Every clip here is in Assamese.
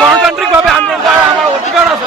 গণতান্ত্ৰিকভাৱে আন্দোলন কৰাৰ আমাৰ অধিকাৰ আছে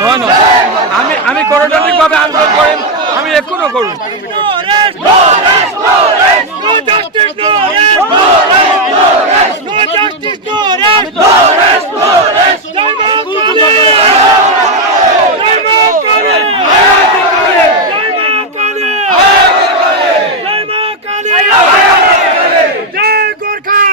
নহয় নহয় আমি গণতান্ত্ৰিকভাৱে আন্দোলন কৰিম আমি একো নকৰোঁ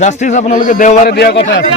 জাস্টিস আপোনালোকে দেওবাৰে দিয়া কথা আছে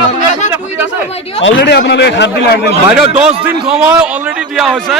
অলৰেডি আপোনালোকে খাত দিলে বাইদেউ 10 দিন সময় অলৰেডি দিয়া হৈছে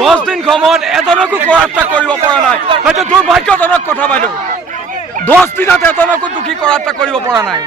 10 দিন সময়ত এজনকো কৰাত্তা কৰিব পৰা নাই হয়তো দুৰ্ভাগ্যজনক কথা বাইদেউ 10 দিনত এজনকো দুখী কৰাত্তা কৰিব পৰা নাই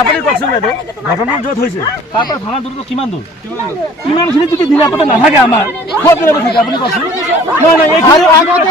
আপুনি কওকচোন বাইদেউ ঘটনা য'ত হৈছে তাৰ পৰা থানা দূৰত্ব কিমান দূৰ ইমানখিনি যদি নিৰাপত্তা নাথাকে আমাৰ ক'ত নিৰাপত্তা থাকে আপুনি কওকচোন নাই নাই এইখিনি আগতে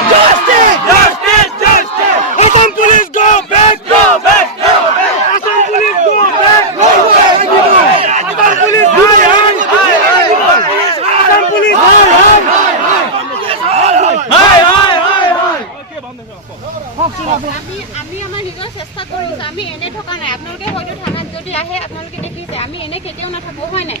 আমি আমাৰ নিজৰ চেষ্টা কৰিছো আমি এনে থকা নাই আপোনালোকে হয়তো থানাত যদি আহে আপোনালোকে দেখিছে আমি এনে কেতিয়াও নাথাকো হয় নাই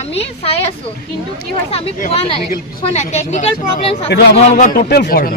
আমি চাই আছো কিন্তু কি হৈছে আমি পোৱা নাই হয় নাই টেকনিক্যাল প্ৰবলেমছ আছে এটা আপোনালোকৰ টোটেল ফল্ট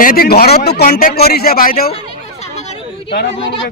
এহেতি ঘৰতো কন্টাক্ট কৰিছে বাইদেউ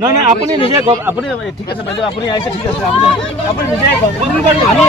নাই নাই আপুনি নিজে আপুনি ঠিক আছে বাইদেউ আপুনি আহিছে ঠিক আছে আপুনি নিজে আমি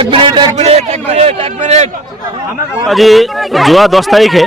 এক মিনিট আজি যোৱা 10 তাৰিখে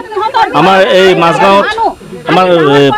আমাৰ এই মাজগাঁৱত আমাৰ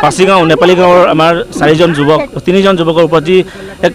পাচিগাঁও নেপালী গাঁৱৰ আমাৰ 3জন যুৱকৰ ওপৰত যি এক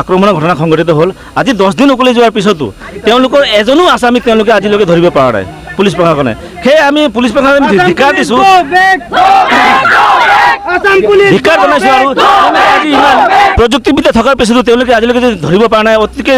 আক্ৰমণৰ ঘটনা সংঘটিত হ'ল আজি 10 দিন উকলি যোৱাৰ পিছতো তেওঁলোকৰ এজনো আসামীক তেওঁলোকে আজিলৈকে ধৰিব পৰা নাই পুলিচ প্ৰশাসনে সেয়ে আমি পুলিচ প্ৰশাসনক ধিক্কাৰ দিছোঁ ধিক্কাৰ জনাইছোঁ আৰু আজি ইমান প্ৰযুক্তিবিদ্যা থকাৰ পিছতো তেওঁলোকে আজিলৈকে ধৰিব পৰা নাই অতিকে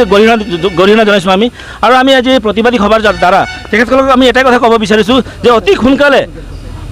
গৰিহণা জনাইছোঁ আমি আৰু আমি আজি প্ৰতিবাদী সভাৰ দ্বাৰা তেখেতসকলক আমি এটাই কথা ক'ব বিচাৰিছোঁ যে অতি সোনকালে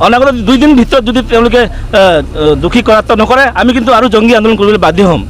অনাগত 2 দিন ভিতৰত যদি তেওঁলোকে দোষী কৰাত্ব নকৰে আমি কিন্তু আৰু জংগী আন্দোলন কৰিবলৈ বাধ্য হ'ম।